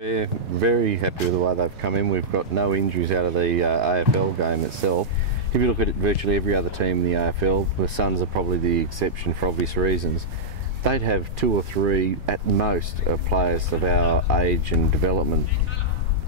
We're very happy with the way they've come in. We've got no injuries out of the AFL game itself. If you look at it, virtually every other team in the AFL, the Suns are probably the exception for obvious reasons. They'd have 2 or 3 at most of players of our age and development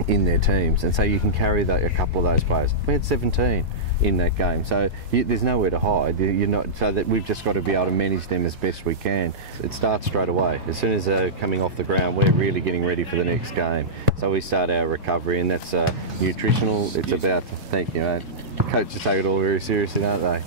in their teams, and so you can carry a couple of those players. We had 17 in that game, so there's nowhere to hide. You're not, so that we've just got to be able to manage them as best we can. It starts straight away. As soon as they're coming off the ground, we're really getting ready for the next game. So we start our recovery, and that's nutritional. It's about, thank you, mate. Coaches take it all very seriously, don't they?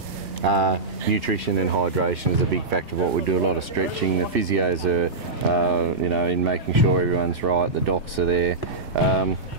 Nutrition and hydration is a big factor of what we do. A lot of stretching. The physios are, in making sure everyone's right. The docs are there.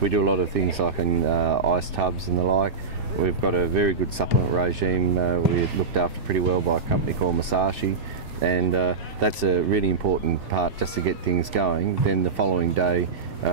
We do a lot of things like in ice tubs and the like. We've got a very good supplement regime. We're looked after pretty well by a company called Masashi, and that's a really important part just to get things going. Then the following day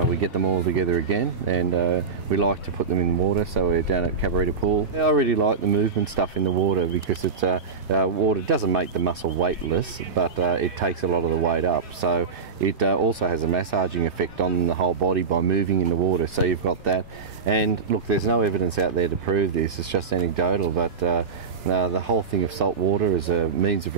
we get them all together again, and we like to put them in water, so we're down at Cabarita Pool. I really like the movement stuff in the water because it's water doesn't make the muscle weightless, but it takes a lot of the weight up, so it also has a massaging effect on the whole body by moving in the water, so you've got that. And look, there's no evidence out there to prove this, it's just anecdotal, but the whole thing of salt water as a means of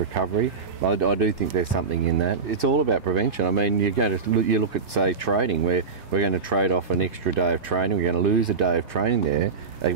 recovery, I do think there's something in that. It's all about prevention. I mean, you look at, say, trading, where we're going to trade off an extra day of training, we're going to lose a day of training there,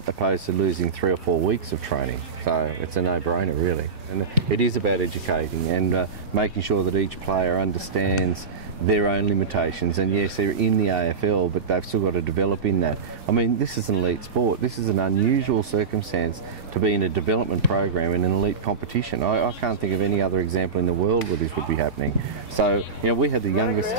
opposed to losing 3 or 4 weeks of training. So it's a no-brainer, really. And it is about educating and making sure that each player understands their own limitations, and yes, they're in the AFL, but they've still got to develop in that. I mean, this is an elite sport. This is an unusual circumstance to be in a development program in an elite competition. I can't think of any other example in the world where this would be happening. So, we had the youngest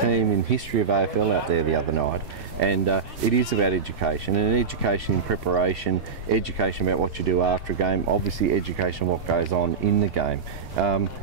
team in history of AFL out there the other night, and it is about education, and education in preparation, education about what you do after a game, obviously education what goes on in the game.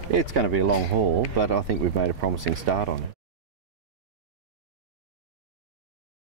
It's going to be a long haul, but I think we've made a promising start on it.